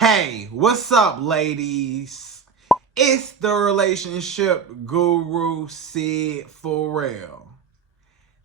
Hey, what's up, ladies? It's the relationship guru, Sydd Ferrell.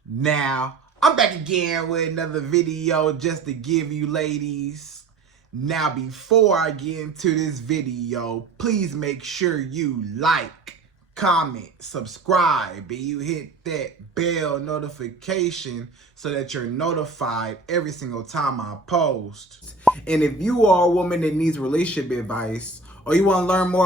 Now, I'm back again with another video just to give you ladies. Now, before I get into this video, please make sure you like, comment, subscribe, and you hit that bell notification so that you're notified every single time I post. And if you are a woman that needs relationship advice, or you want to learn more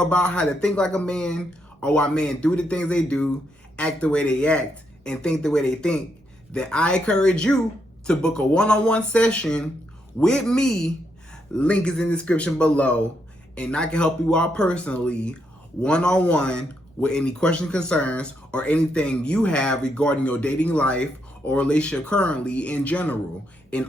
about how to think like a man, or why men do the things they do, act the way they act, and think the way they think, then I encourage you to book a one-on-one session with me. Link is in the description below, and I can help you out personally, one-on-one, with any questions, concerns, or anything you have regarding your dating life or relationship currently in general. And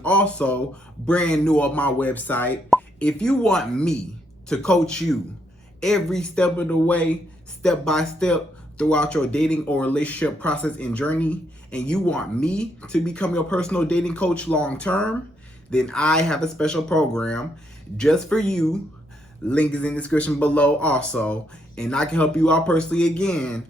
also, brand new on my website, if you want me to coach you every step of the way, step by step, throughout your dating or relationship process and journey, and you want me to become your personal dating coach long term, then I have a special program just for you. Link is in the description below also, and I can help you out personally again,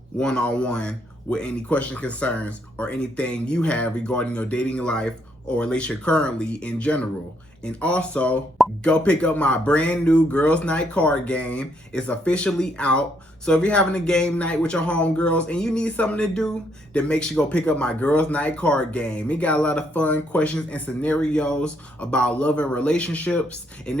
one-on-one, with any questions, concerns, or anything you have regarding your dating life or relationship currently in general. And also, go pick up my brand new Girls Night card game. It's officially out. So if you're having a game night with your homegirls and you need something to do, then make sure you go pick up my Girls Night card game. It got a lot of fun questions and scenarios about love and relationships and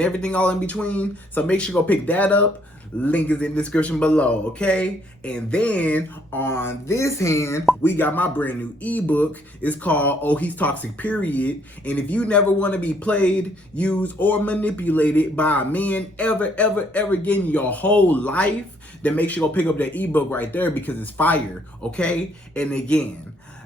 everything all in between. So make sure you go pick that up. Link is in the description below, okay? And then on this hand, we got my brand new ebook. It's called Oh He's Toxic Period. And if you never want to be played, used, or manipulated by a man ever again in your whole life, then make sure you go pick up that ebook right there because it's fire, okay? And again,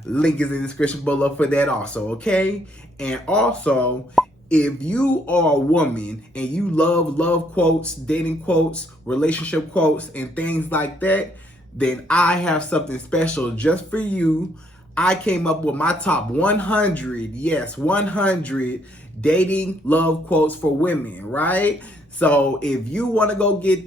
link is in the description below for that also, okay? And also, if you are a woman and you love quotes, dating quotes, relationship quotes, and things like that, then I have something special just for you. I came up with my top 100, yes, 100 dating love quotes for women, right? So if you want to go get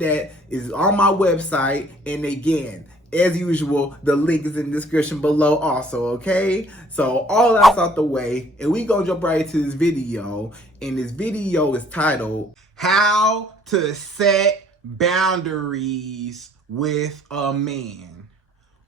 that, it's on my website. And again, as usual, the link is in the description below also, okay? So all that's out the way, and we gonna jump right into this video. And this video is titled, How to Set Boundaries with a Man.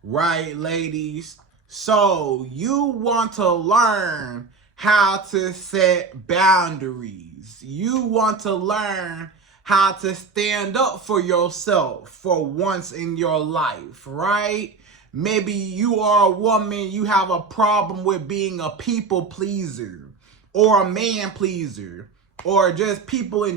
Right, ladies? So you want to learn how to set boundaries. You want to learn how to stand up for yourself for once in your life, right? Maybe you are a woman, you have a problem with being a people pleaser or a man pleaser, or just people in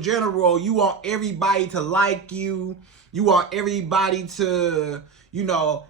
general. You want everybody to like you. You want everybody to,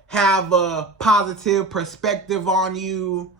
have a positive perspective on you.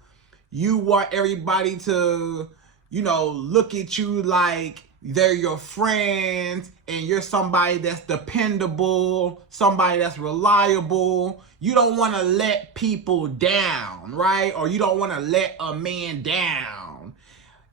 You want everybody to, look at you like they're your friends and you're somebody that's dependable, somebody that's reliable. You don't want to let people down, right? Or you don't want to let a man down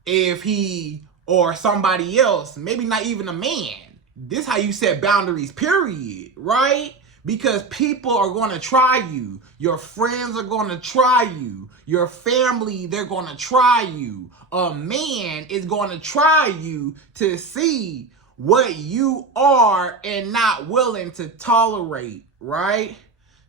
if he or somebody else, maybe not even a man. This is how you set boundaries, period, right? Because people are going to try you. Your friends are going to try you. Your family, they're going to try you. A man is going to try you to see what you are and not willing to tolerate, right?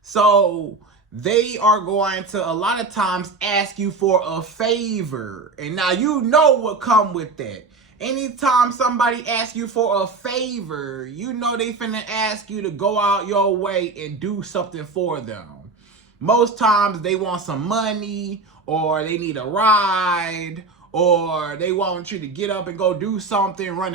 So they are going to a lot of times ask you for a favor. And now you know what come with that. Anytime somebody asks you for a favor, you know they finna ask you to go out your way and do something for them. Most times they want some money, or they need a ride, or they want you to get up and go do something, run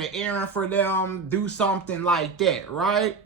an errand for them, do something like that, right?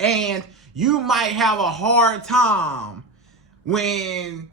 And you might have a hard time when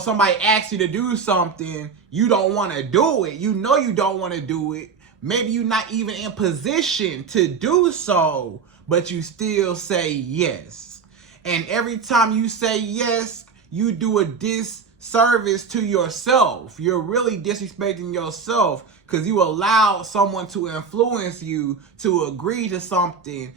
somebody asks you to do something, you don't want to do it. You know you don't want to do it. Maybe you're not even in position to do so, but you still say yes. And every time you say yes, you do a disservice service to yourself. You're really disrespecting yourself because you allowed someone to influence you to agree to something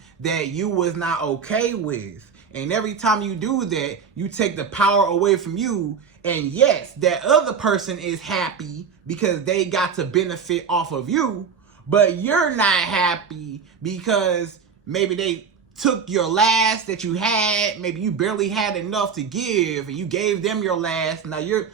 that you was not okay with. And every time you do that, you take the power away from you. And yes, that other person is happy because they got to benefit off of you, but you're not happy because maybe they took your last that you had. Maybe you barely had enough to give and you gave them your last. Now you're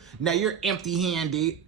empty-handed,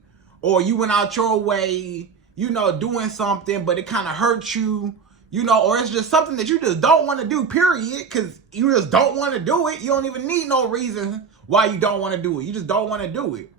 or you went out your way, doing something, but it kind of hurt you, or it's just something that you just don't want to do, period, because you just don't want to do it. You don't even need no reason why you don't want to do it. You just don't want to do it.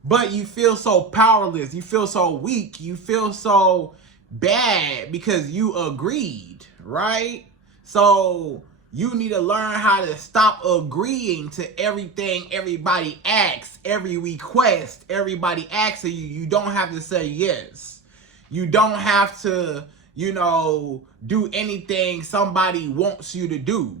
But you feel so powerless. You feel so weak. You feel so bad because you agreed, right? So you need to learn how to stop agreeing to everything everybody asks, every request everybody asks of you. You don't have to say yes. You don't have to, do anything somebody wants you to do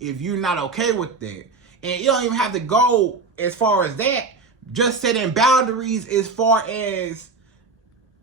if you're not okay with that. And you don't even have to go as far as that. Just setting boundaries as far as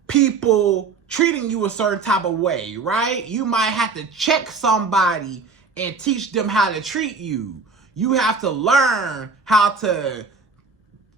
people treating you a certain type of way, right? You might have to check somebody and teach them how to treat you. You have to learn how to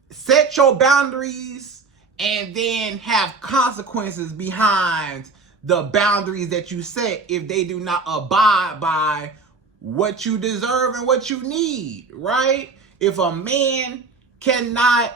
set your boundaries and then have consequences behind the boundaries that you set if they do not abide by what you deserve and what you need, right? If a man cannot,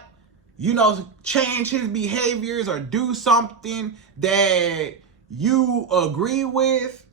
change his behaviors or do something that you agree with,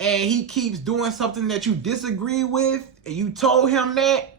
and he keeps doing something that you disagree with, and you told him that,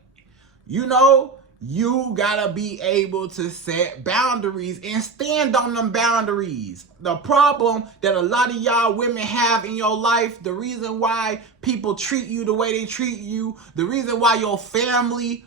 you gotta be able to set boundaries and stand on them boundaries. The problem that a lot of y'all women have in your life, the reason why people treat you the way they treat you, the reason why your family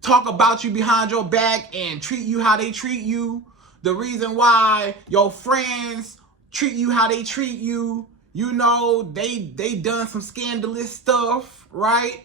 talk about you behind your back and treat you how they treat you, the reason why your friends treat you how they treat you, they done some scandalous stuff, right?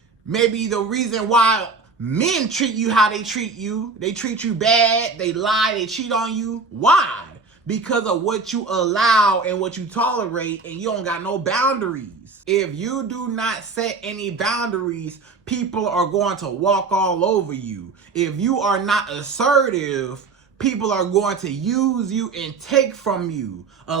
Maybe the reason why men treat you how they treat you bad, they lie, they cheat on you. Why? Because of what you allow and what you tolerate, and you don't got no boundaries. If you do not set any boundaries, people are going to walk all over you. If you are not assertive, people are going to use you and take from you. A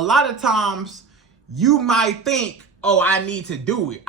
lot of times, you might think, oh, I need to do it.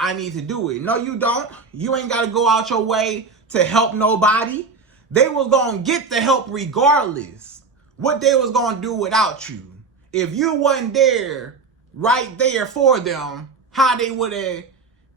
No, you don't. You ain't got to go out your way to help nobody. They was going to get the help regardless. What they was going to do without you. If you wasn't there, right there for them, how they would have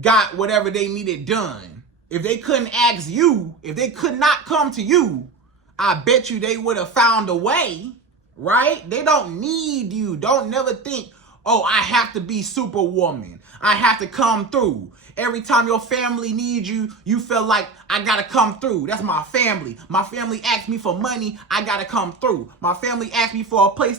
got whatever they needed done. If they couldn't ask you, if they could not come to you, I bet you they would have found a way, right? They don't need you. Don't never think, oh, I have to be Superwoman. I have to come through. Every time your family needs you, you feel like, I gotta come through. That's my family. My family asks me for money, I gotta come through. My family asks me for a place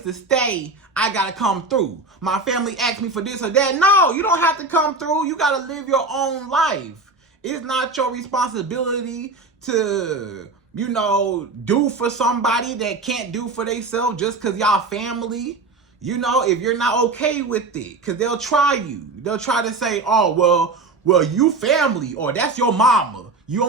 to stay, I gotta come through. My family asks me for this or that. No, you don't have to come through. You gotta live your own life. It's not your responsibility to, do for somebody that can't do for themselves just because y'all family. If you're not okay with it, because they'll try you. They'll try to say, oh, well, you family, or that's your mama. You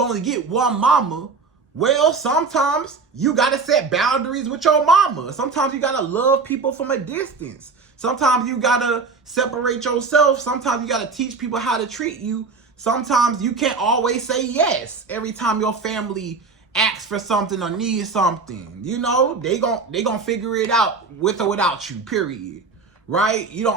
only get one mama. Well, sometimes you gotta set boundaries with your mama. Sometimes you gotta love people from a distance. Sometimes you gotta separate yourself. Sometimes you gotta teach people how to treat you. Sometimes you can't always say yes every time your family asks for something or needs something. They gon' figure it out with or without you, period. Right? You don't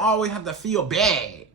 always have to feel bad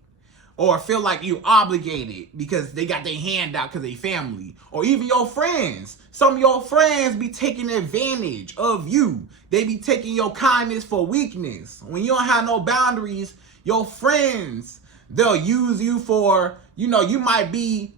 or feel like you obligated because they got their hand out because they family. Or even your friends. Some of your friends be taking advantage of you. They be taking your kindness for weakness. When you don't have no boundaries, your friends, they'll use you for, you might be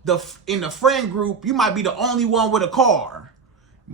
in the friend group, you might be the only one with a car.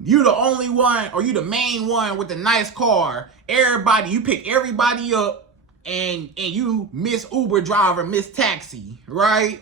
You the only one, or you the main one with the nice car. You pick everybody up and you miss Uber driver, miss taxi, right?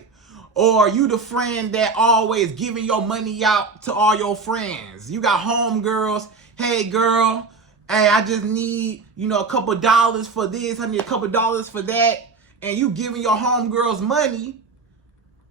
Or you the friend that always giving your money out to all your friends. You got homegirls. Hey, girl. Hey, I just need, a couple dollars for this. I need a couple dollars for that. And you giving your homegirls money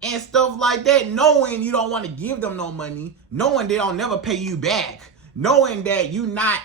and stuff like that, knowing you don't want to give them no money, knowing they don't never pay you back, knowing that you not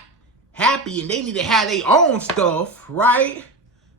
happy and they need to have their own stuff, right?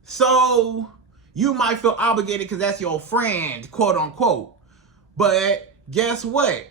So you might feel obligated because that's your friend, quote unquote. But guess what?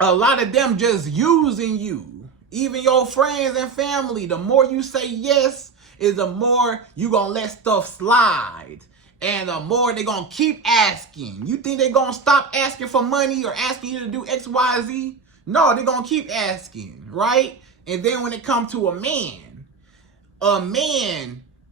A lot of them just using you. Even your friends and family, the more you say yes, is the more you gonna let stuff slide. And the more they gonna keep asking. You think they gonna stop asking for money or asking you to do X, Y, Z? No, they gonna keep asking, right? And then when it comes to a man,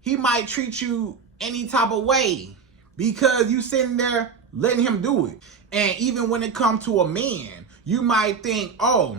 he might treat you any type of way because you sitting there letting him do it. And even when it comes to a man, you might think, oh,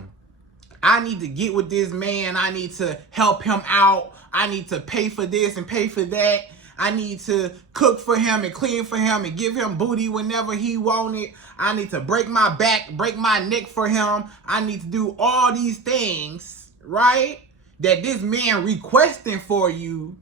I need to get with this man. I need to help him out. I need to pay for this and pay for that. I need to cook for him and clean for him and give him booty whenever he want it. I need to break my back, break my neck for him. I need to do all these things, right? That this man requesting for you.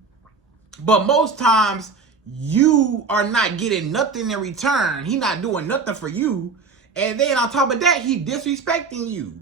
But most times, you are not getting nothing in return. He not doing nothing for you. And then on top of that, he disrespecting you.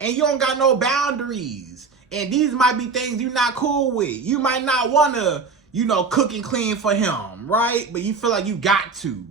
And you don't got no boundaries. And these might be things you're not cool with. You might not want to, cook and clean for him, right? But you feel like you got to.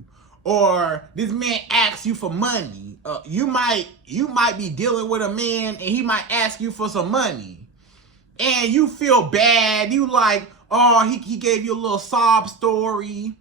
Or this man asks you for money. You might be dealing with a man and he might ask you for some money. And you feel bad. You like, oh, he gave you a little sob story.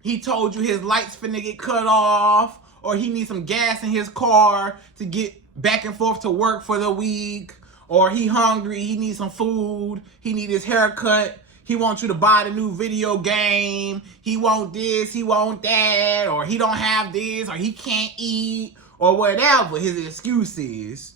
He told you his lights finna get cut off. Or he needs some gas in his car to get back and forth to work for the week. Or he hungry, he needs some food. He need his haircut. He wants you to buy the new video game. He want this, he want that. Or he don't have this, or he can't eat. Or whatever his excuse is.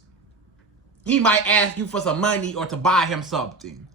He might ask you for some money or to buy him something.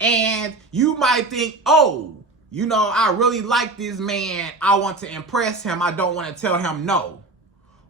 And you might think, oh, I really like this man. I want to impress him. I don't want to tell him no.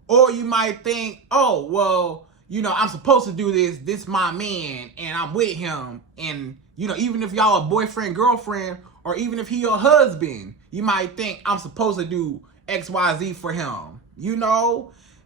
Or you might think, oh, well, I'm supposed to do this. This is my man and I'm with him. And, even if y'all a boyfriend, girlfriend, or even if he your husband, you might think I'm supposed to do X, Y, Z for him,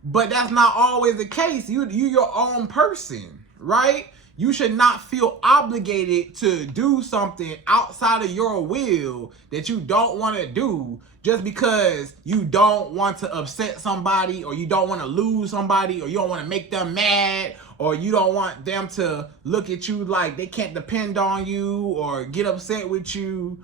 But that's not always the case. You your own person, right? You should not feel obligated to do something outside of your will that you don't want to do just because you don't want to upset somebody, or you don't want to lose somebody, or you don't want to make them mad, or you don't want them to look at you like they can't depend on you or get upset with you,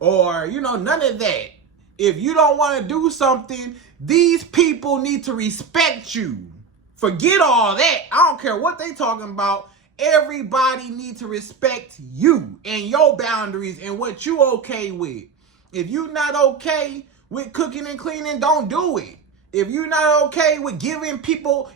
or, none of that. If you don't want to do something, these people need to respect you. Forget all that. I don't care what they talking about. Everybody needs to respect you and your boundaries and what you okay with. If you're not okay with cooking and cleaning, don't do it. If you're not okay with giving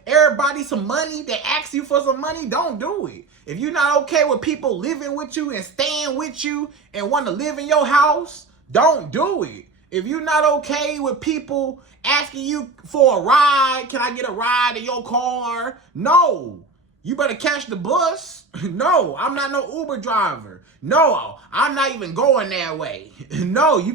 everybody some money that asks you for some money, don't do it. If you're not okay with people living with you and staying with you and want to live in your house, don't do it. If you're not okay with people asking you for a ride, can I get a ride in your car? No. You better catch the bus. No, I'm not no Uber driver. No, I'm not even going that way. No, you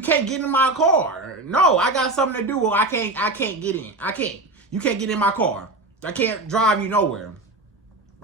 can't get in my car. No, I got something to do. Well, I can't get in. You can't get in my car. I can't drive you nowhere.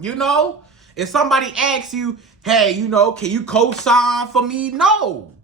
If somebody asks you, hey, can you co-sign for me? No.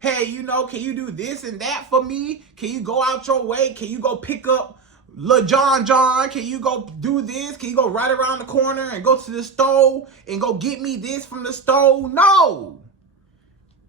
Hey, can you do this and that for me? Can you go out your way? Can you go pick up Lil John? Can you go do this? Can you go right around the corner and go to the store and go get me this from the store? No.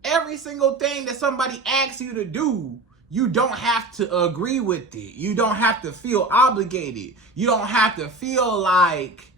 Every single thing that somebody asks you to do, you don't have to agree with it. You don't have to feel obligated. You don't have to feel like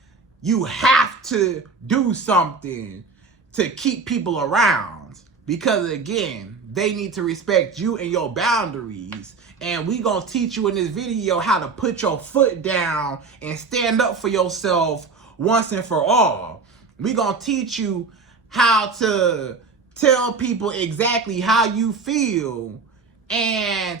you have to do something to keep people around. Because again, they need to respect you and your boundaries. And we gonna teach you in this video how to put your foot down and stand up for yourself once and for all. We gonna teach you how to tell people exactly how you feel and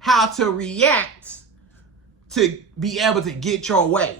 how to react to be able to get your way.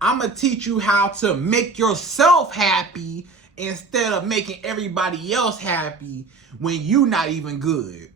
I'm going to teach you how to make yourself happy instead of making everybody else happy when you not even good.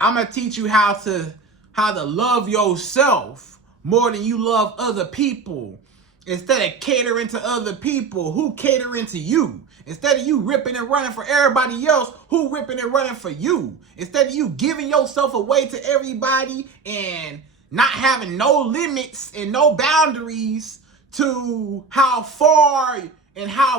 I'm going to teach you how to love yourself more than you love other people. Instead of catering to other people, who catering to you? Instead of you ripping and running for everybody else, who ripping and running for you? Instead of you giving yourself away to everybody and not having no limits and no boundaries to how far and how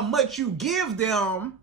much you give them,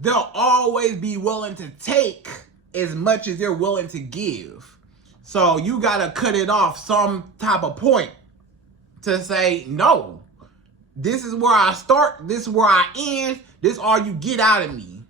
they'll always be willing to take as much as they're willing to give. So you gotta cut it off some type of point to say, no, this is where I start, this is where I end, this is all you get out of me.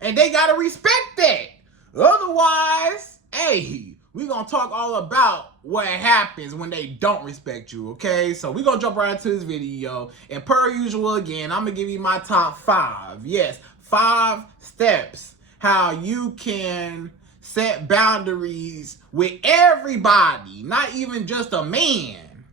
And they gotta respect that. Otherwise, hey, we're gonna talk all about what happens when they don't respect you, okay? So we're gonna jump right into this video. And per usual, again, I'm gonna give you my top 5. Yes, 5 steps how you can set boundaries with everybody, not even just a man.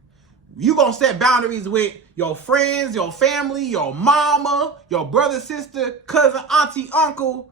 You gonna set boundaries with your friends, your family, your mama, your brother, sister, cousin, auntie, uncle,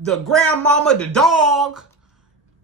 the grandmama, the dog,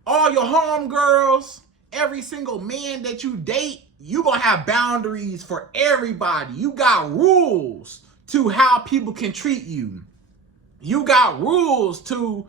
all your homegirls, every single man that you date. You gonna have boundaries for everybody. You got rules to how people can treat you. You got rules to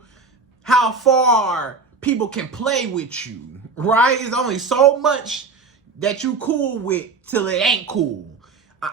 how far people can play with you, right? It's only so much that you cool with till it ain't cool.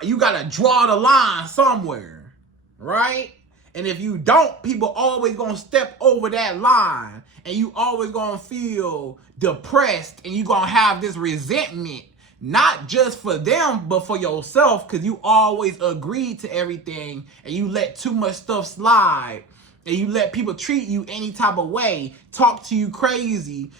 You gotta draw the line somewhere, right? And if you don't, people always gonna step over that line, and you always gonna feel depressed, and you gonna have this resentment, not just for them, but for yourself, because you always agreed to everything, and you let too much stuff slide, and you let people treat you any type of way, talk to you crazy,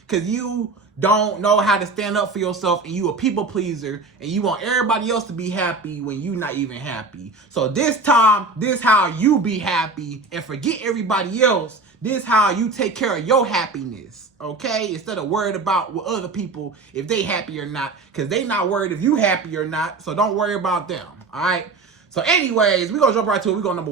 because you don't know how to stand up for yourself, and you a people pleaser, and you want everybody else to be happy when you not even happy. So this time, this how you be happy and forget everybody else. This how you take care of your happiness, okay? Instead of worried about what other people, if they happy or not, because they not worried if you happy or not, so don't worry about them, all right? So anyways, we're going to jump right to it. We're going number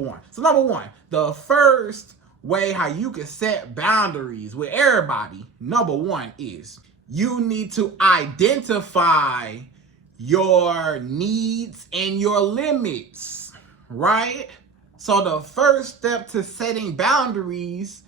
1. So number 1, the first way how you can set boundaries with everybody, number 1 is you need to identify your needs and your limits, right? So the first step to setting boundaries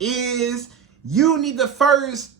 is you need to first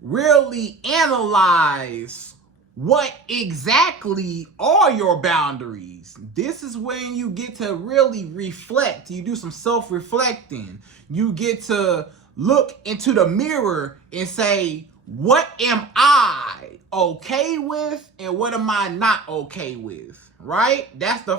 really analyze what exactly are your boundaries. This is when you get to really reflect. You do some self-reflecting. You get to look into the mirror and say, what am I okay with and what am I not okay with, right? That's the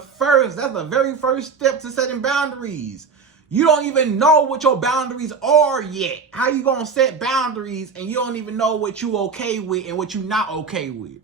very first step to setting boundaries. You don't even know what your boundaries are yet. How you gonna set boundaries and you don't even know what you okay with and what you not okay with?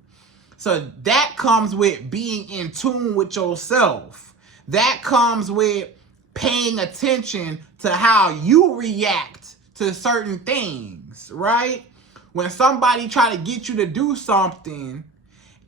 So that comes with being in tune with yourself. That comes with paying attention to how you react to certain things, right? When somebody try to get you to do something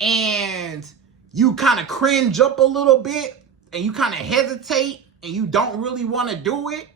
and you kind of cringe up a little bit and you kind of hesitate and you don't really want to do it,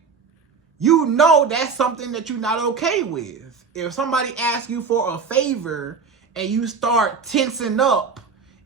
you know that's something that you're not okay with. If somebody asks you for a favor and you start tensing up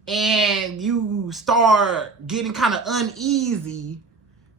and you start getting kind of uneasy,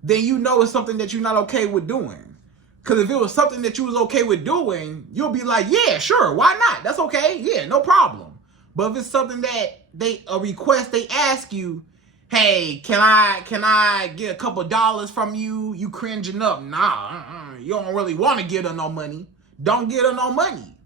then you know it's something that you're not okay with doing. Because if it was something that you was okay with doing, you'll be like, yeah, sure, why not? That's okay, yeah, no problem. But if it's something that a request they ask you, hey, can I get a couple dollars from you? You cringing up, nah, you don't really want to give her no money. Don't give her no money.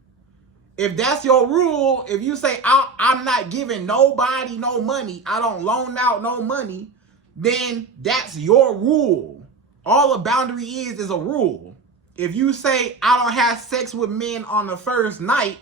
If that's your rule, if you say, I'm not giving nobody no money, I don't loan out no money, then that's your rule. All a boundary is a rule. If you say, I don't have sex with men on the first night,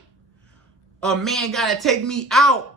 a man got to take me out,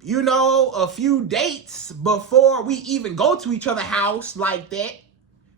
you know, a few dates before we even go to each other's house like that,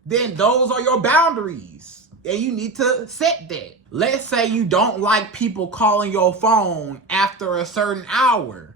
then those are your boundaries. you need to set that. Let's say you don't like people calling your phone after a certain hour.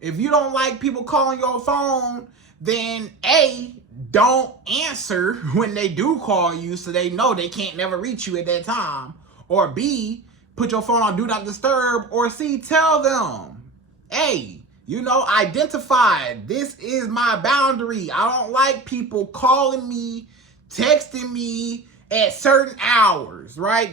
If you don't like people calling your phone, then A, don't answer when they do call you so they know they can't never reach you at that time. Or B, put your phone on Do Not Disturb. Or C, tell them, hey, identify, this is my boundary. I don't like people calling me, texting me at certain hours, right?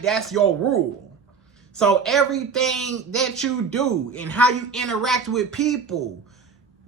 That's your rule. So everything that you do and how you interact with people,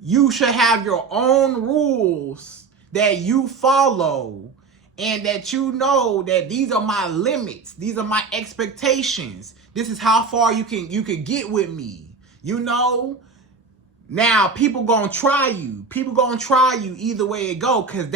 you should have your own rules that you follow, and that you know that these are my limits. These are my expectations. This is how far you can get with me. Now people gonna try you. People gonna try you either way it go, because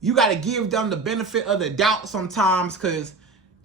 you gotta give them the benefit of the doubt sometimes, because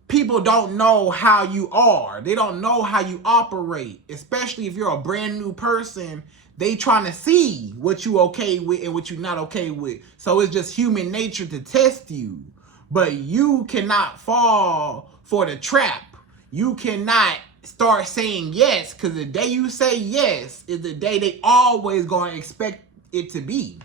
people don't know how you are. They don't know how you operate, especially if you're a brand new person. They trying to see what you okay with and what you not okay with. So it's just human nature to test you. But you cannot fall for the trap. You cannot start saying yes, because the day you say yes is the day they always going to expect it to be.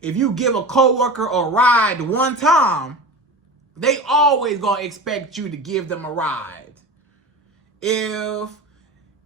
If you give a coworker a ride one time, they always going to expect you to give them a ride.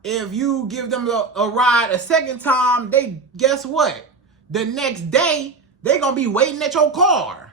If you give them a ride a second time, guess what? The next day, they going to be waiting at your car.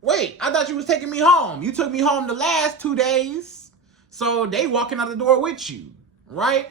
Wait, I thought you was taking me home. You took me home the last 2 days. So they walking out the door with you, right?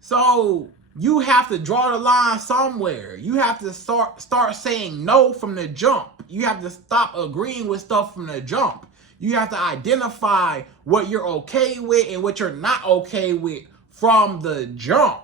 So you have to draw the line somewhere. You have to start saying no from the jump. You have to stop agreeing with stuff from the jump. You have to identify what you're okay with and what you're not okay with from the jump.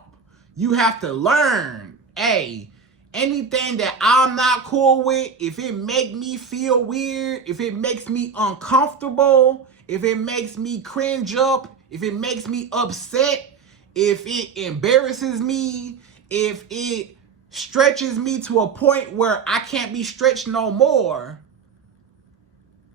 You have to learn, hey, anything that I'm not cool with, if it make me feel weird, if it makes me uncomfortable, if it makes me cringe up, if it makes me upset, if it embarrasses me, if it stretches me to a point where I can't be stretched no more,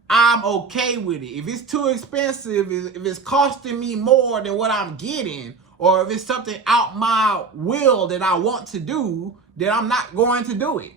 I'm okay with it. If it's too expensive, if it's costing me more than what I'm getting, or if it's something out my will that I want to do, then I'm not going to do it.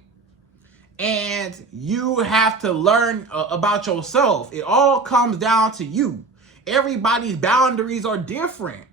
And you have to learn about yourself. It all comes down to you. Everybody's boundaries are different.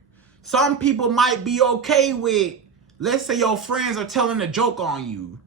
Some people might be okay with, let's say your friends are telling a joke on you,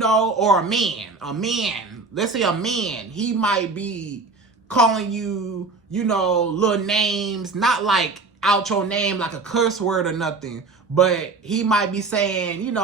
or a man, let's say a man, he might be calling you, little names, not like out your name like a curse word or nothing, but he might be saying,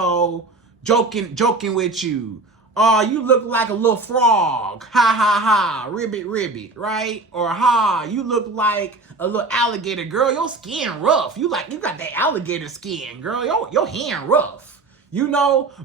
joking with you. Oh, you look like a little frog. Ha ha ha. Ribbit, right? Or ha, you look like a little alligator. Girl, your skin rough. You got that alligator skin, girl. Your hand rough.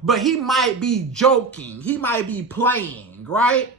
But he might be joking. He might be playing, right?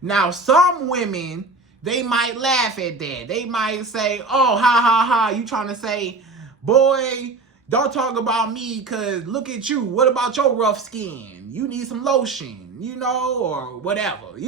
Now, some women, they might laugh at that. They might say, oh, ha ha ha. You trying to say, boy, don't talk about me, because look at you. What about your rough skin? You need some lotion, or whatever,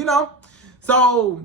So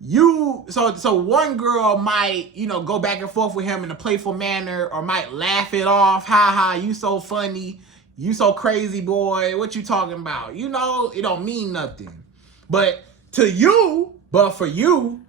one girl might, go back and forth with him in a playful manner, or might laugh it off. Ha ha, you so funny. You so crazy, boy. What you talking about? It don't mean nothing. But for you,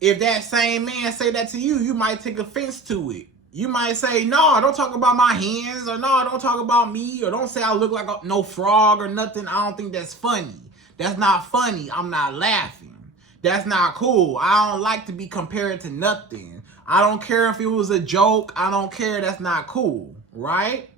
if that same man say that to you, you might take offense to it. You might say, no, don't talk about my hands, or no, don't talk about me, or don't say I look like no frog or nothing. I don't think that's funny. That's not funny. I'm not laughing. That's not cool. I don't like to be compared to nothing. I don't care if it was a joke. I don't care. That's not cool, right?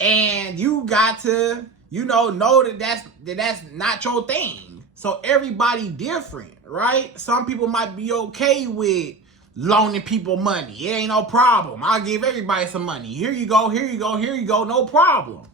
And you got to, know that that's not your thing. So everybody different, right? Some people might be okay with loaning people money. It ain't no problem. I'll give everybody some money. Here you go, no problem.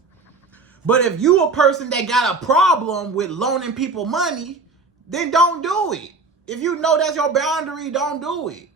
But if you a person that got a problem with loaning people money, then don't do it. If you know that's your boundary, don't do it.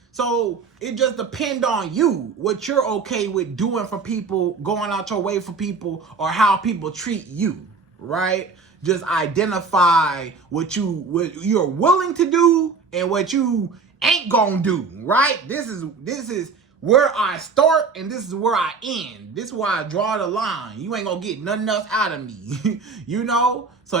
So it just depends on you, what you're okay with doing for people, going out your way for people, or how people treat you, right? Just identify what you're willing to do and what you ain't gonna do, right? This is where I start and this is where I end. This is where I draw the line. You ain't gonna get nothing else out of me, you know? So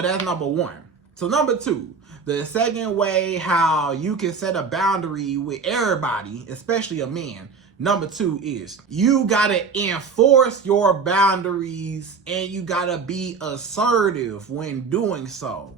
that's number one. So number two, the second way how you can set a boundary with everybody, especially a man, number two is you gotta enforce your boundaries and you gotta be assertive when doing so.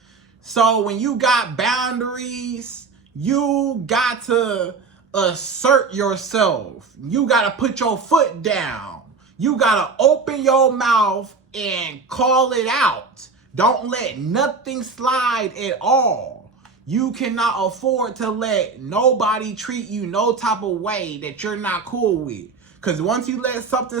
So when you got boundaries, you got to assert yourself. You got to put your foot down. You got to open your mouth and call it out. Don't let nothing slide at all. You cannot afford to let nobody treat you no type of way that you're not cool with. Because once you let something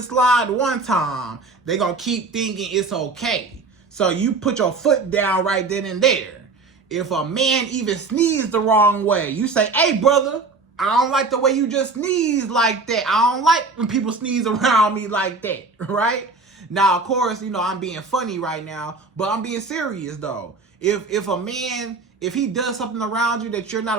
slide one time, they're going to keep thinking it's okay. So you put your foot down right then and there. If a man even sneezes the wrong way, you say, hey, brother, I don't like the way you just sneeze like that. I don't like when people sneeze around me like that, right? Now, of course, you know, I'm being funny right now, but I'm being serious, though. If a man, if he does something around you that you're not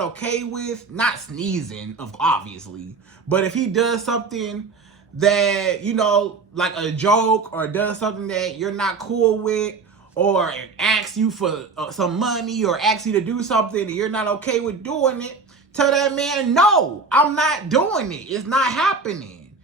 okay with, not sneezing, obviously, but if he does something that, you know, like a joke or does something that you're not cool with, or asks you for some money or asks you to do something and you're not okay with doing it, tell that man, no, I'm not doing it. It's not happening.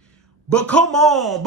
But come on,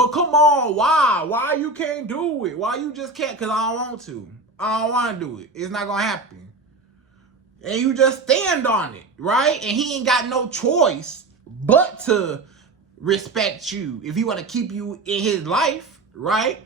why? Why you can't do it? Why you just can't? Because I don't want to. I don't want to do it. It's not going to happen. And you just stand on it, right? And he ain't got no choice but to respect you if he want to keep you in his life, right?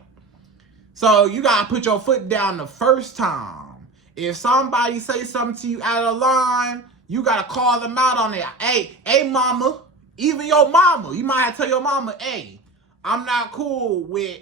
So you got to put your foot down the first time. If somebody say something to you out of line, you got to call them out on it. Hey, mama, even your mama. You might have to tell your mama, hey, I'm not cool with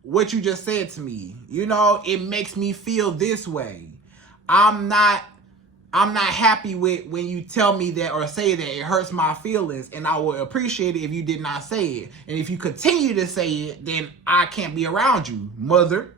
what you just said to me. You know, it makes me feel this way. I'm not happy with when you tell me that or say that. It hurts my feelings, and I would appreciate it if you did not say it. And if you continue to say it, then I can't be around you, mother.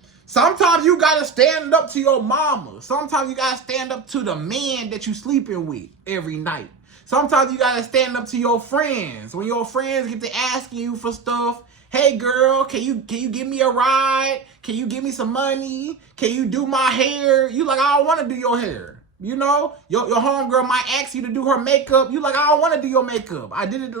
Sometimes you got to stand up to your mama. Sometimes you got to stand up to the man that you sleeping with every night. Sometimes you got to stand up to your friends. When your friends get to asking you for stuff, hey girl, can you give me a ride? Can you give me some money? Can you do my hair? You like, I don't want to do your hair. You know, your homegirl might ask you to do her makeup. You like, I don't want to do your makeup. I did it the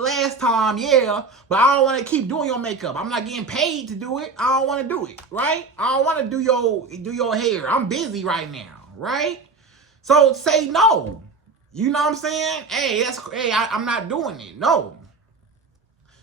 last time, yeah, but I don't want to keep doing your makeup. I'm not getting paid to do it. I don't want to do it, right? I don't want to do your hair. I'm busy right now, right? So say no. You know what I'm saying? I'm not doing it. No.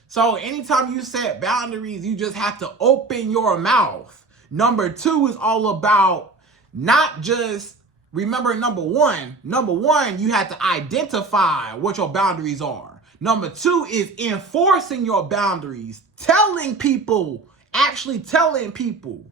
So anytime you set boundaries, you just have to open your mouth. Number two is all about not just, remember number one, you have to identify what your boundaries are. Number two is enforcing your boundaries, actually telling people.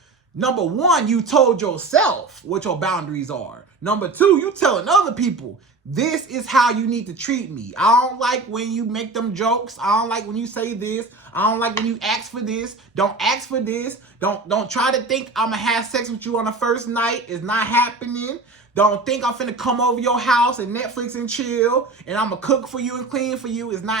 Number one, you told yourself what your boundaries are. Number two, you telling other people, this is how you need to treat me. I don't like when you make them jokes. I don't like when you say this. I don't like when you ask for this. Don't ask for this. Don't try to think I'm going to have sex with you on the first night. It's not happening. Don't think I'm finna come over your house and Netflix and chill and I'm going to cook for you and clean for you. It's not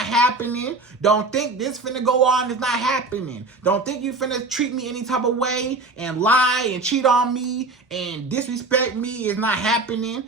happening. Don't think this finna go on. It's not happening. Don't think you finna treat me any type of way and lie and cheat on me and disrespect me. It's not happening.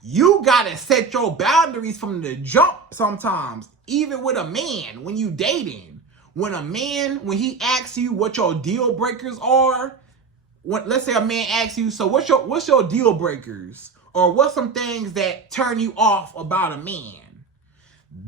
You gotta set your boundaries from the jump sometimes, even with a man when you dating. When he asks you what your deal breakers are, let's say a man asks you, so what's your deal breakers? Or what's some things that turn you off about a man?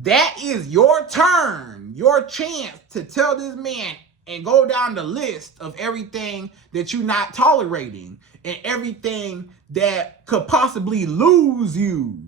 That is your turn, your chance to tell this man and go down the list of everything that you're not tolerating and everything that could possibly lose you.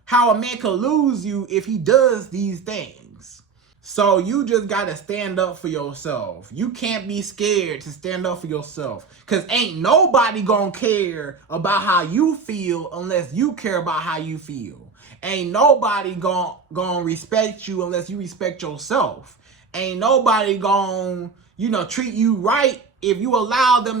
How a man could lose you if he does these things. So you just got to stand up for yourself. You can't be scared to stand up for yourself. Because ain't nobody going to care about how you feel unless you care about how you feel. Ain't nobody going to respect you unless you respect yourself. Ain't nobody going to, treat you right if you allow them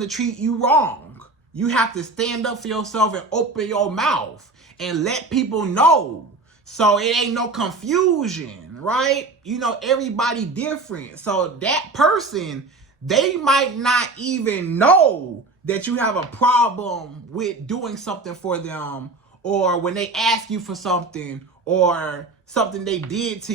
to treat you wrong. You have to stand up for yourself and open your mouth. and let people know. So it ain't no confusion, right? You know, everybody different. So that person, they might not even know that you have a problem with doing something for them, or when they ask you for something, or something they did to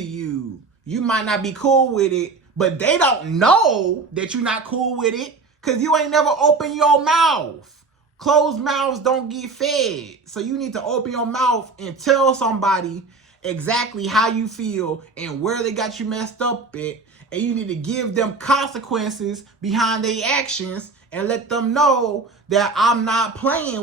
you. You might not be cool with it, but they don't know that you're not cool with it because you ain't never opened your mouth. Closed mouths don't get fed. So you need to open your mouth and tell somebody exactly how you feel and where they got you messed up at. And you need to give them consequences behind their actions and let them know that I'm not playing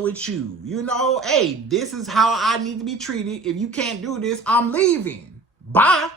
with you. You know, hey, this is how I need to be treated. If you can't do this, I'm leaving. Bye.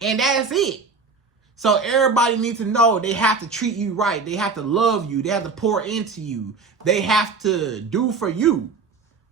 And that's it. So everybody needs to know they have to treat you right. They have to love you. They have to pour into you. They have to do for you,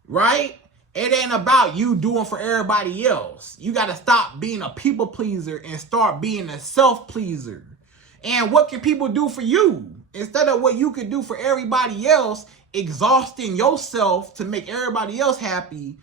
right? It ain't about you doing for everybody else. You got to stop being a people pleaser and start being a self pleaser. And what can people do for you? Instead of what you could do for everybody else, exhausting yourself to make everybody else happy,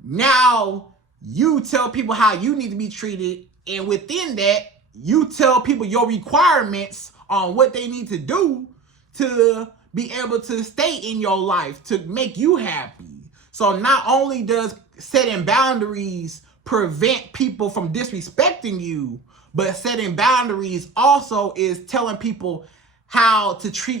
now you tell people how you need to be treated. And within that, you tell people your requirements on what they need to do to be able to stay in your life, to make you happy. So not only does setting boundaries prevent people from disrespecting you, but setting boundaries also is telling people how to treat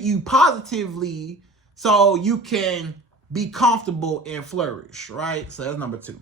you positively so you can be comfortable and flourish, right? So that's number 2.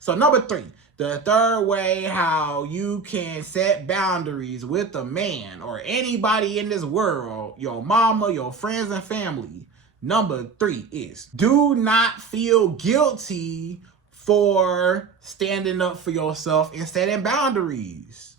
So number 3, the third way how you can set boundaries with a man or anybody in this world, your mama, your friends and family. Number 3 is do not feel guilty for standing up for yourself and setting boundaries.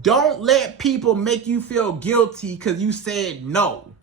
Don't let people make you feel guilty because you said no.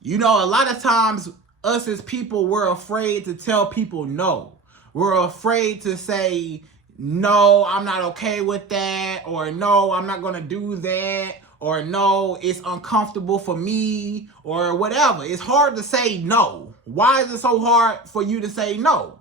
You know, a lot of times us as people, we're afraid to tell people no. We're afraid to say, no, I'm not okay with that, or no, I'm not going to do that, or no, it's uncomfortable for me, or whatever. It's hard to say no. Why is it so hard for you to say no?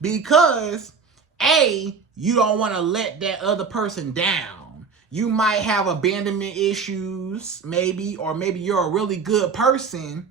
Because, A, you don't want to let that other person down. You might have abandonment issues, maybe, or maybe you're a really good person,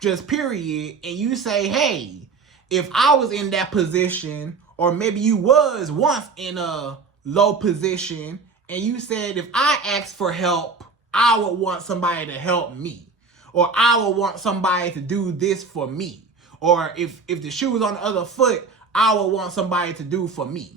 just period, and you say, hey, if I was in that position, or maybe you was once in a low position, and you said, if I asked for help, I would want somebody to help me. Or I would want somebody to do this for me. Or if the shoe was on the other foot, I would want somebody to do for me.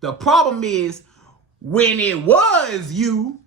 The problem is, when it was you,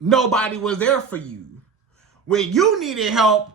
nobody was there for you. When you needed help,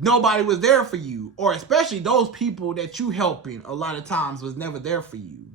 nobody was there for you. Or especially those people that you helping a lot of times was never there for you.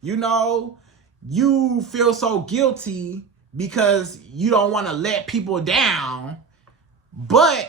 You know, you feel so guilty because you don't want to let people down, but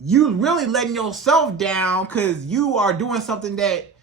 you really letting yourself down because you are doing something that,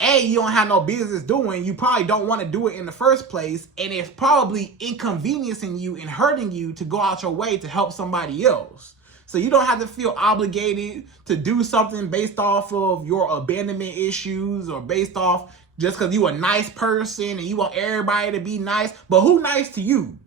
A, you don't have no business doing. You probably don't want to do it in the first place, and it's probably inconveniencing you and hurting you to go out your way to help somebody else. So you don't have to feel obligated to do something based off of your abandonment issues or based off just because you a nice person and you want everybody to be nice. But who nice to you?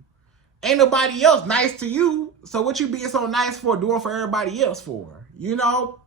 Ain't nobody else nice to you. So what you being so nice for, doing for everybody else for? You know?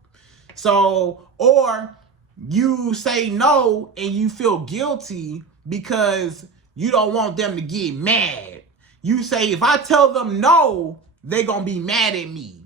So, or you say no and you feel guilty because you don't want them to get mad. You say, if I tell them no, they gonna be mad at me.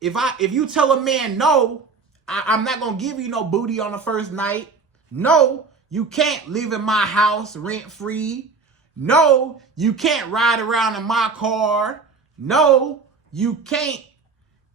If you tell a man no, I'm not gonna give you no booty on the first night. No, you can't live in my house rent free. No, you can't ride around in my car. No, you can't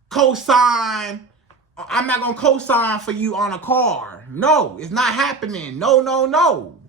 co-sign. I'm not gonna co-sign for you on a car. No, it's not happening. No, no, no.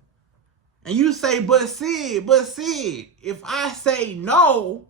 And you say, but Syd, if I say no,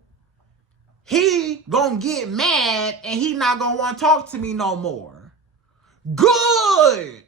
he gonna get mad and he not gonna want to talk to me no more. Good.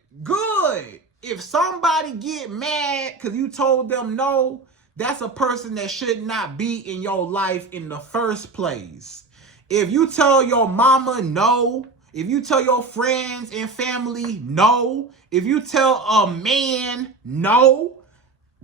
If somebody get mad because you told them no, that's a person that should not be in your life in the first place. If you tell your mama no if you tell your friends and family no, if you tell a man no,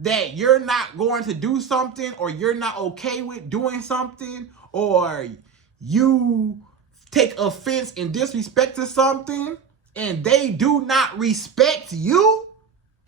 that you're not going to do something, or you're not okay with doing something, or you take offense and disrespect to something, and they do not respect you,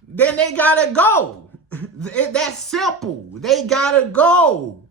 then they gotta go. That's simple. They gotta go.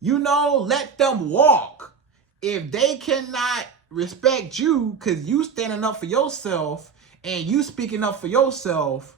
Let them walk. If they cannot respect you because you standing up for yourself and you speaking up for yourself,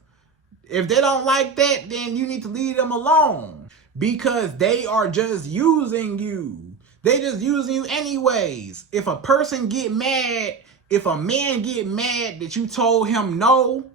if they don't like that, then you need to leave them alone, because they are just using you. They just using you anyways. If a man get mad that you told him no,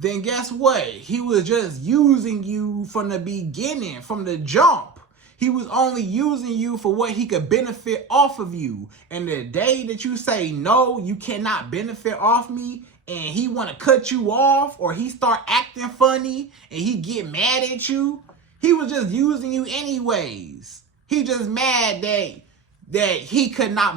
then guess what? He was just using you from the beginning, from the jump. He was only using you for what he could benefit off of you. And the day that you say, no, you cannot benefit off me, and he want to cut you off, or he start acting funny and he get mad at you, he was just using you anyways. He just mad that he could not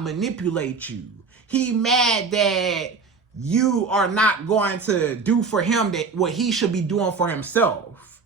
manipulate you. He mad that you are not going to do for him what he should be doing for himself.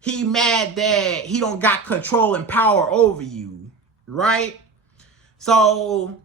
He mad that he don't got control and power over you, right? So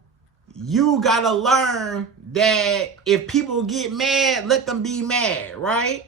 you gotta learn that if people get mad, let them be mad, right?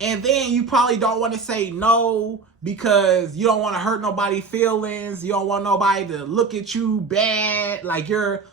And then you probably don't want to say no because you don't want to hurt nobody's feelings. You don't want nobody to look at you bad, like you're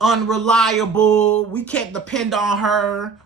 unreliable. We can't depend on her.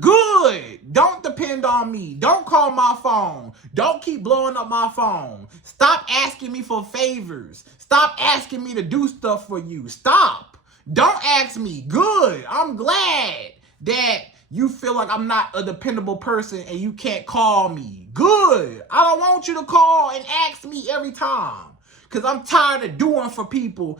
Good. Don't depend on me. Don't call my phone. Don't keep blowing up my phone. Stop asking me for favors. Stop asking me to do stuff for you. Stop. Don't ask me. Good. I'm glad that you feel like I'm not a dependable person and you can't call me. Good. I don't want you to call and ask me every time. Because I'm tired of doing for people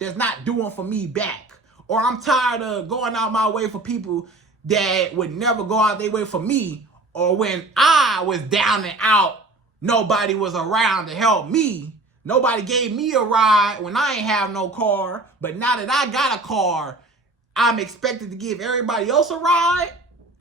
that's not doing for me back. Or I'm tired of going out my way for people that would never go out their way for me. Or when I was down and out, nobody was around to help me. Nobody gave me a ride when I ain't have no car. But now that I got a car, I'm expected to give everybody else a ride?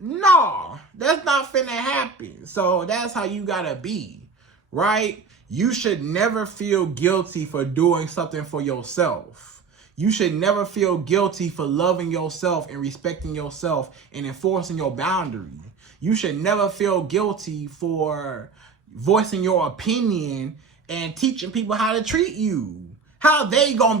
No, that's not finna happen. So that's how you gotta be, right? You should never feel guilty for doing something for yourself. You should never feel guilty for loving yourself and respecting yourself and enforcing your boundary. You should never feel guilty for voicing your opinion and teaching people how to treat you. How they gonna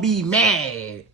be mad,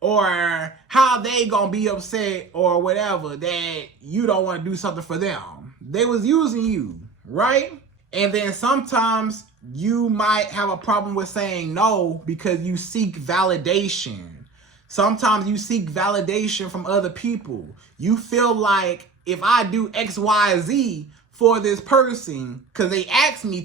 or how they gonna be upset, or whatever, that you don't want to do something for them. They was using you, right? And then sometimes you might have a problem with saying no because you seek validation. Sometimes you seek validation from other people. You feel like if I do X, Y, Z for this person because they asked me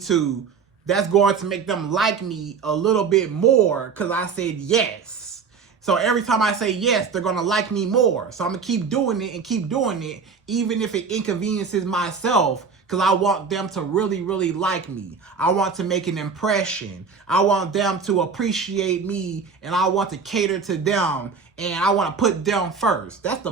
to, that's going to make them like me a little bit more because I said yes. So every time I say yes, they're going to like me more. So I'm going to keep doing it and keep doing it, even if it inconveniences myself, because I want them to really, really like me. I want to make an impression. I want them to appreciate me, and I want to cater to them, and I want to put them first. That's the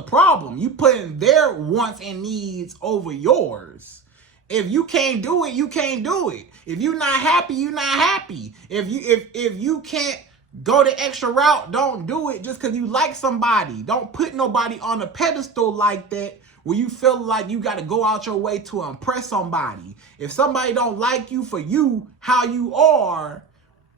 problem. You putting their wants and needs over yours. If you can't do it, you can't do it. If you're not happy, you're not happy. If you can't go the extra route, don't do it just because you like somebody. Don't put nobody on a pedestal like that where you feel like you got to go out your way to impress somebody. If somebody don't like you for you, how you are,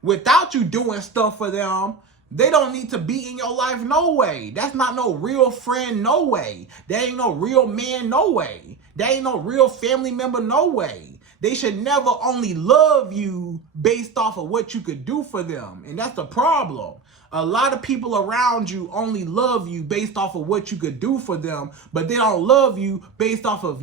without you doing stuff for them, they don't need to be in your life no way. That's not no real friend no way. That ain't no real man no way. That ain't no real family member no way. They should never only love you based off of what you could do for them. And that's the problem. A lot of people around you only love you based off of what you could do for them, but they don't love you based off of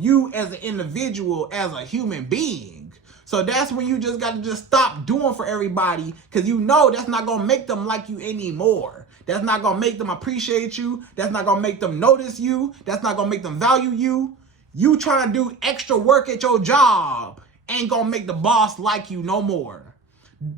you as an individual, as a human being. So that's when you just got to just stop doing for everybody, because you know that's not going to make them like you anymore. That's not going to make them appreciate you. That's not going to make them notice you. That's not going to make them value you. You trying to do extra work at your job ain't going to make the boss like you no more.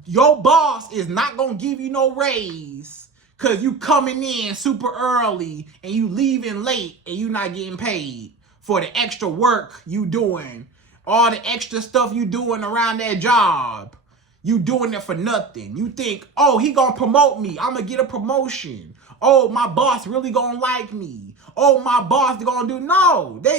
Your boss is not going to give you no raise because you coming in super early and you leaving late and you not getting paid for the extra work you doing, all the extra stuff you doing around that job. You doing it for nothing. You think, oh, he gonna promote me. I'm gonna get a promotion. Oh, my boss really gonna like me. Oh, my boss gonna do. No, they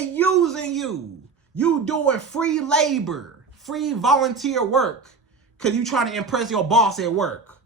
using you. You doing free labor, free volunteer work, because you trying to impress your boss at work.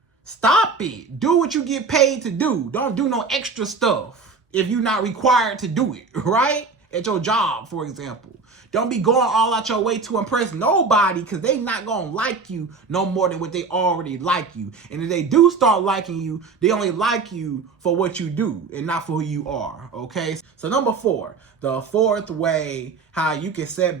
Stop it. Do what you get paid to do. Don't do no extra stuff if you're not required to do it, right? At your job, for example. Don't be going all out your way to impress nobody, because they not going to like you no more than what they already like you. And if they do start liking you, they only like you for what you do and not for who you are, okay? So number 4, the fourth way how you can set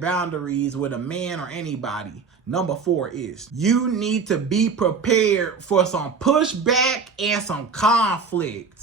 boundaries with a man or anybody. Number 4 is you need to be prepared for some pushback and some conflict.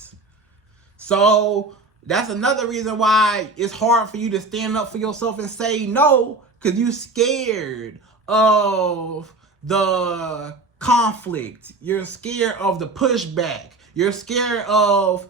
So that's another reason why it's hard for you to stand up for yourself and say no, because you're scared of the conflict. You're scared of the pushback. You're scared of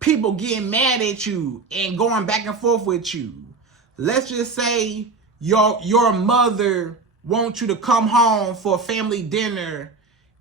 people getting mad at you and going back and forth with you. Let's just say your mother wants you to come home for family dinner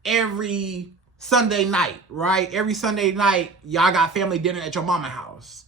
every Sunday night, right? Every Sunday night, y'all got family dinner at your mama's house.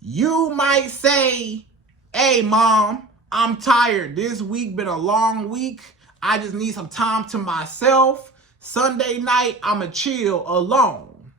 You might say, hey, Mom, I'm tired. This week been a long week. I just need some time to myself. Sunday night, I'ma chill alone.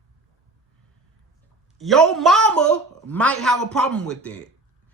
Your mama might have a problem with that.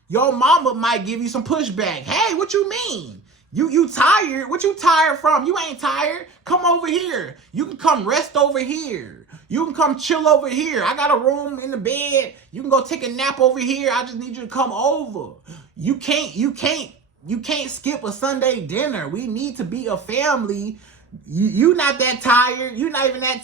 Your mama might give you some pushback. Hey, what you mean? You tired? What you tired from? You ain't tired. Come over here. You can come rest over here. You can come chill over here. I got a room in the bed. You can go take a nap over here. I just need you to come over. You can't skip a Sunday dinner. We need to be a family. You not that tired. You not even that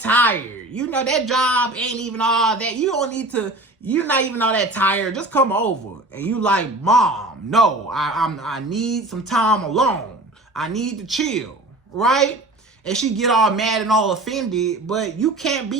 tired. You know that job ain't even all that. You're not even all that tired. Just come over. And you like, Mom, no, I need some time alone. I need to chill, right? And she get all mad and all offended, but you cannot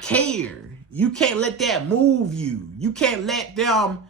care. You can't let that move you. You can't let them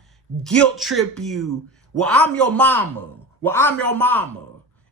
guilt trip you. Well, I'm your mama.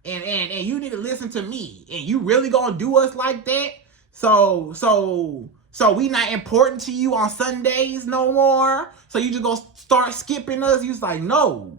And you need to listen to me. And you really gonna do us like that? So we not important to you on Sundays no more? So you just gonna start skipping us? You just like, no,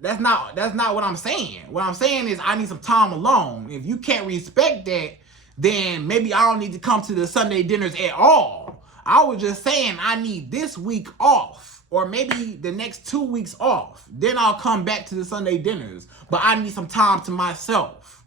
that's not what I'm saying. What I'm saying is I need some time alone. If you can't respect that, then maybe I don't need to come to the Sunday dinners at all. I was just saying I need this week off, or maybe the next 2 weeks off. Then I'll come back to the Sunday dinners. But I need some time to myself.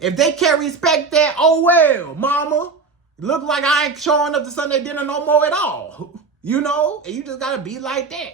If they can't respect that, oh well, mama. Look like I ain't showing up to Sunday dinner no more at all. You know? And you just gotta be like that.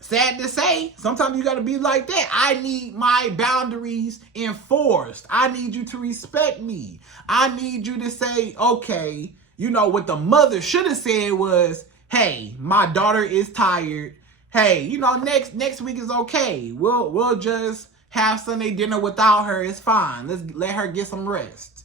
Sad to say, sometimes you gotta be like that. I need my boundaries enforced. I need you to respect me. I need you to say, okay, you know, what the mother should have said was, hey, my daughter is tired. Hey, you know, next week is okay. We'll just have Sunday dinner without her. It's fine. Let's let her get some rest.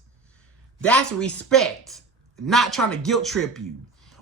That's respect. Not trying to guilt trip you.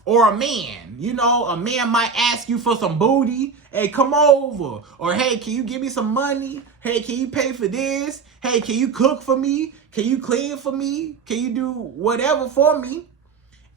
Or a man, you know, a man might ask you for some booty. Hey, come over. Or, hey, can you give me some money? Hey, can you pay for this? Hey, can you cook for me? Can you clean for me? Can you do whatever for me?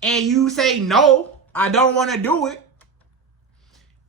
And you say, no, I don't want to do it.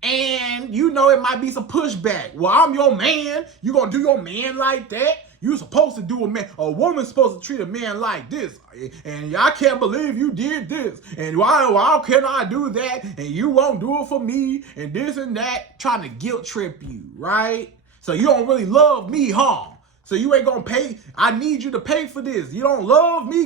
And you know it might be some pushback. Well, I'm your man. You gonna do your man like that? You supposed to do a woman's supposed to treat a man like this. And I can't believe you did this. And why can I do that? And you won't do it for me. And this and that. Trying to guilt trip you, right? So you don't really love me, huh? So you ain't gonna pay. I need you to pay for this. You don't love me,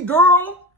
girl?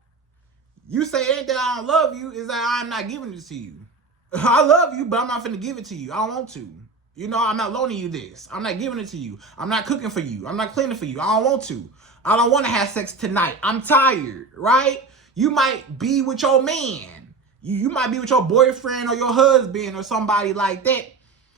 You say ain't that I don't love you, is that I'm not giving it to you. I love you, but I'm not finna give it to you. I don't want to. You know, I'm not loaning you this. I'm not giving it to you. I'm not cooking for you. I'm not cleaning for you. I don't want to. I don't want to have sex tonight. I'm tired, right? You might be with your man. You might be with your boyfriend or your husband or somebody like that.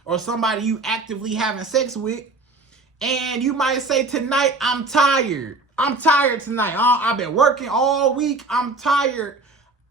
Or somebody you actively having sex with. And you might say, tonight, I'm tired. I'm tired tonight. I've been working all week. I'm tired.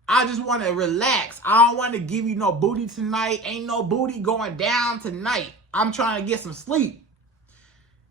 I just want to relax. I don't want to give you no booty tonight. Ain't no booty going down tonight. I'm trying to get some sleep.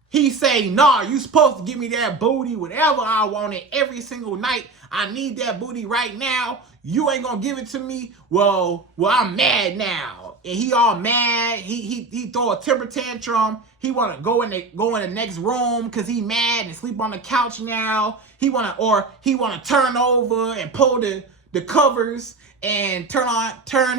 He say, nah, you supposed to give me that booty whenever I want it, every single night. I need that booty right now. You ain't gonna give it to me. Well, I'm mad now. And he all mad. He throw a temper tantrum. He wanna go in the next room because he mad and sleep on the couch now. He wanna turn over and pull the covers and turn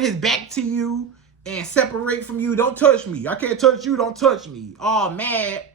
his back to you and separate from you. Don't touch me. I can't touch you. Don't touch me. All mad.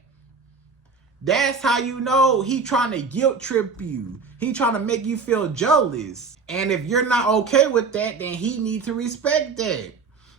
That's how you know he trying to guilt trip you. He trying to make you feel jealous. And if you're not okay with that, then he needs to respect that.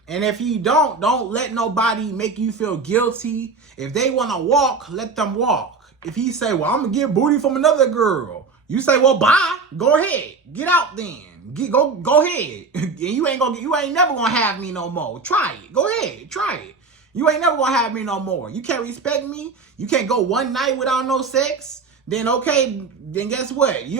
And if he don't let nobody make you feel guilty. If they want to walk, let them walk. If he say, well, I'm going to get booty from another girl. You say, well, bye. Go ahead. Get out then. Go ahead. And you ain't never going to have me no more. Try it. Go ahead. Try it. You ain't never gonna have me no more. You can't respect me. You can't go one night without no sex. Then okay, then guess what? You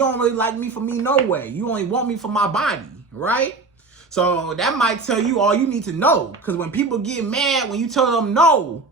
don't really like me for me no way. You only want me for my body, right? So that might tell you all you need to know. Because when people get mad when you tell them no,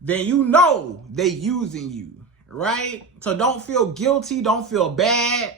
then you know they using you, right? So don't feel guilty. Don't feel bad.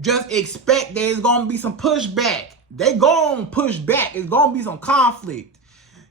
Just expect there's gonna be some pushback. They gonna push back. It's gonna be some conflict.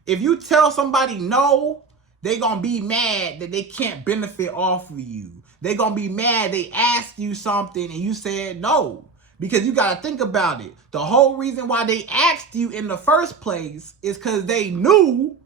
If you tell somebody no, they gonna be mad that they can't benefit off of you. They gonna be mad they asked you something and you said no. Because you gotta think about it. The whole reason why they asked you in the first place is because they knew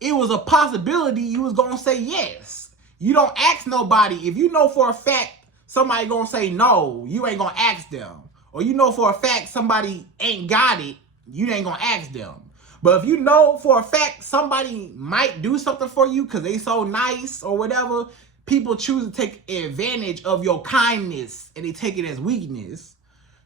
it was a possibility you was gonna say yes. You don't ask nobody. If you know for a fact somebody gonna say no, you ain't gonna ask them. Or you know for a fact somebody ain't got it, you ain't gonna ask them. But if you know for a fact somebody might do something for you because they so nice or whatever, people choose to take advantage of your kindness and they take it as weakness.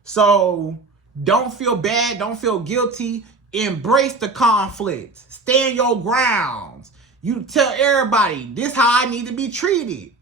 So don't feel bad. Don't feel guilty. Embrace the conflict. Stand your grounds. You tell everybody, this is how I need to be treated.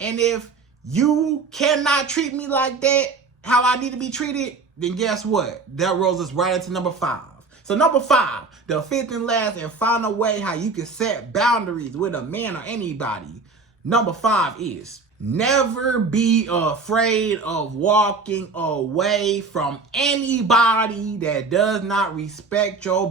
And if you cannot treat me like that, how I need to be treated, then guess what? That rolls us right into number 5. So number 5, the fifth and last and final way how you can set boundaries with a man or anybody. Number 5 is never be afraid of walking away from anybody that does not respect your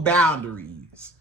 boundaries.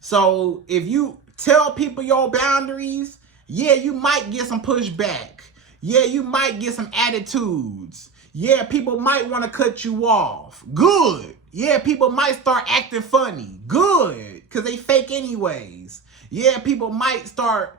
So if you tell people your boundaries, yeah, you might get some pushback. Yeah, you might get some attitudes. Yeah, people might want to cut you off. Good. Yeah, people might start acting funny. Good. Because they fake anyways. Yeah, people might start,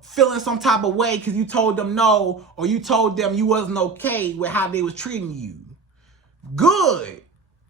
feeling some type of way because you told them no, or you told them you wasn't okay with how they was treating you. Good.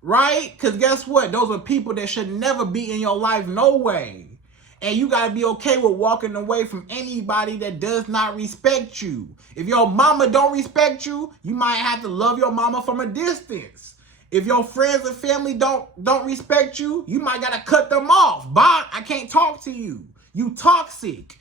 Right? Because guess what? Those are people that should never be in your life no way. And you got to be okay with walking away from anybody that does not respect you. If your mama don't respect you, you might have to love your mama from a distance. If your friends and family don't respect you, you might got to cut them off. Bye, I can't talk to you. You toxic.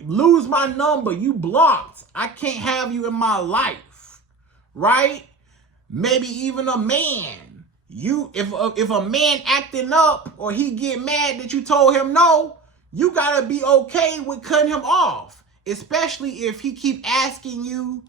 Lose my number. You blocked. I can't have you in my life. Right? Maybe even a man. If a man acting up or he get mad that you told him no, you got to be okay with cutting him off. Especially if he keep asking you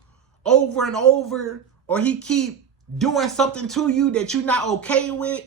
over and over, or he keep doing something to you that you're not okay with,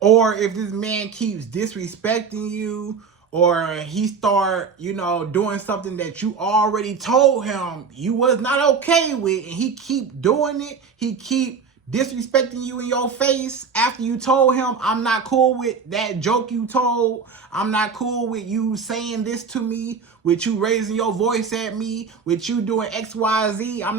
or if this man keeps disrespecting you, or he start, doing something that you already told him you was not okay with, and he keep doing it, he keep disrespecting you in your face after you told him, I'm not cool with that joke you told, I'm not cool with you saying this to me, with you raising your voice at me, with you doing XYZ, I'm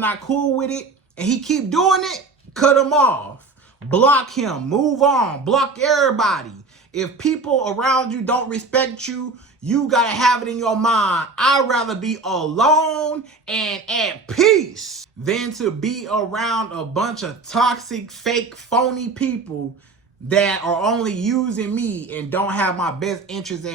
not cool with it, and he keep doing it, cut him off. Block him. Move on. Block everybody. If people around you don't respect you, you got to have it in your mind. I'd rather be alone and at peace than to be around a bunch of toxic, fake, phony people that are only using me and don't have my best interests at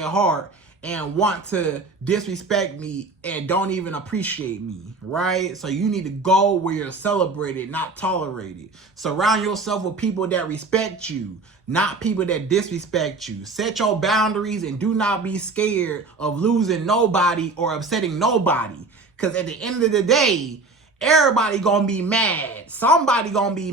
heart and want to disrespect me and don't even appreciate me, right? So you need to go where you're celebrated, not tolerated. Surround yourself with people that respect you, not people that disrespect you. Set your boundaries and do not be scared of losing nobody or upsetting nobody. Because at the end of the day, everybody gonna be mad. Somebody gonna be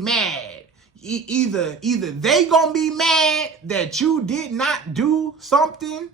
mad. Either they gonna be mad that you did not do something,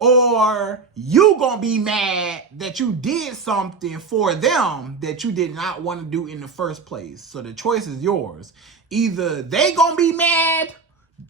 or you gonna be mad that you did something for them that you did not want to do in the first place. So the choice is yours. Either they gonna be mad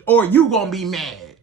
or you gonna be mad.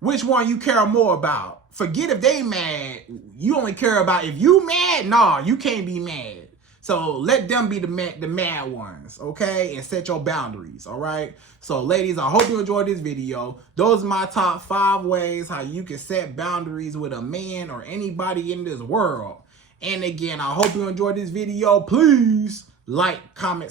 Which one you care more about? Forget if they mad. You only care about if you mad. Nah, you can't be mad. So let them be the mad ones, okay? And set your boundaries, all right? So ladies, I hope you enjoyed this video. Those are my top 5 ways how you can set boundaries with a man or anybody in this world. And again, I hope you enjoyed this video. Please like, comment,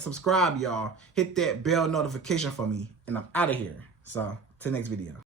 subscribe, y'all. Hit that bell notification for me. And I'm out of here. So, till next video.